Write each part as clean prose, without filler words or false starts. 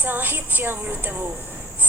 సాహిత్యామృతము.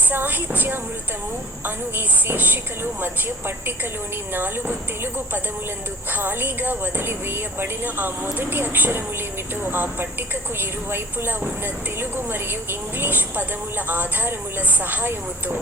సాహిత్యామృతము అను ఈ శీర్షికలో మధ్య పట్టికలోని 4 తెలుగు పదములందు ఖాళీగా వదిలి వేయబడిన ఆ మొదటి అక్షరములేమిటో ఆ పట్టికకు ఇరువైపులా ఉన్న తెలుగు మరియు ఇంగ్లీష్ పదముల ఆధారముల సహాయముతో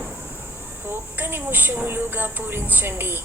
1 నిమిషములోగా పూరించండి.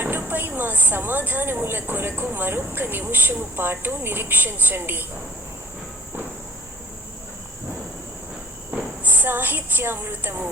అటుపై మా సమాధానముల కొరకు మరొక్క నిమిషము పాటు నిరీక్షించండి. సాహిత్యామృతము.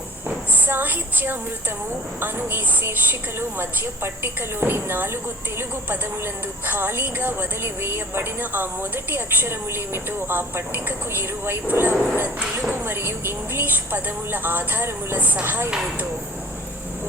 సాహిత్యామృతము అను ఈ శీర్షికలో మధ్య పట్టికలోని 4 తెలుగు పదములందు ఖాళీగా వదిలి వేయబడిన ఆ మొదటి అక్షరములేమిటో ఆ పట్టికకు ఇరువైపులా ఉన్న తెలుగు మరియు ఇంగ్లీష్ పదముల ఆధారముల సహాయముతో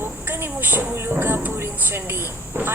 1 నిమిషములోగా పూరించండి.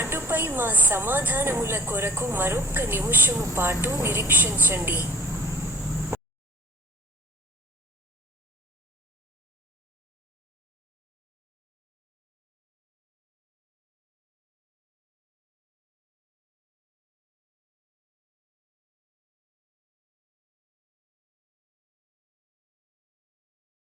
అటుపై మా సమాధానముల కొరకు మరొక్క నిమిషము పాటు నిరీక్షించండి.